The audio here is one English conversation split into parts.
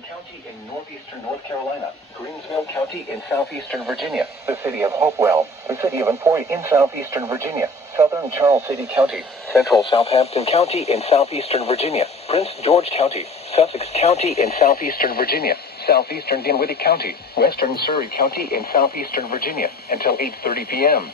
Southampton County in northeastern North Carolina, Greensville County in southeastern Virginia, the city of Hopewell, the city of Emporia in southeastern Virginia, southern Charles City County, central Southampton County in southeastern Virginia, Prince George County, Sussex County in southeastern Virginia, southeastern Dinwiddie County, western Surrey County in southeastern Virginia, until 8:30 p.m.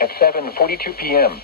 At 7:42 p.m.,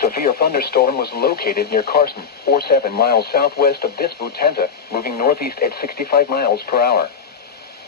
severe thunderstorm was located near Carson, or 7 miles southwest of Disputanta, moving northeast at 65 miles per hour.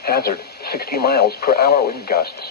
Hazard, 60 miles per hour wind gusts.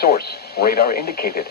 Source, radar indicated.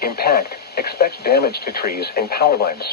Impact, expect damage to trees and power lines.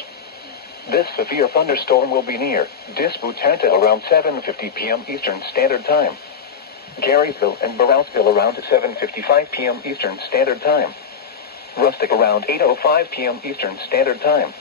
This severe thunderstorm will be near Disputanta around 7:50 p.m. Eastern Standard Time. Garysville and Barrounsville around 7:55 p.m. Eastern Standard Time. Rustic around 8:05 p.m. Eastern Standard Time.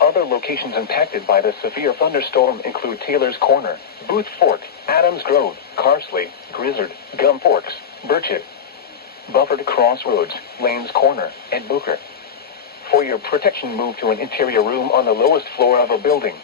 Other locations impacted by the severe thunderstorm include Taylor's Corner, Booth Fork, Adams Grove, Carsley, Grizzard, Gum Forks, Birchett, Buffered Crossroads, Lanes Corner, and Booker. For your protection, move to an interior room on the lowest floor of a building.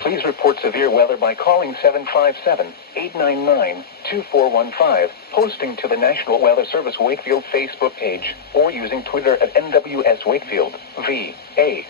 Please report severe weather by calling 757-899-2415, posting to the National Weather Service Wakefield Facebook page, or using Twitter at NWS Wakefield, VA.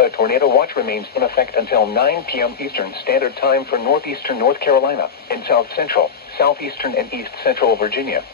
A tornado watch remains in effect until 9 p.m. Eastern Standard Time for northeastern North Carolina and south central, southeastern, and east central Virginia.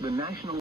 The National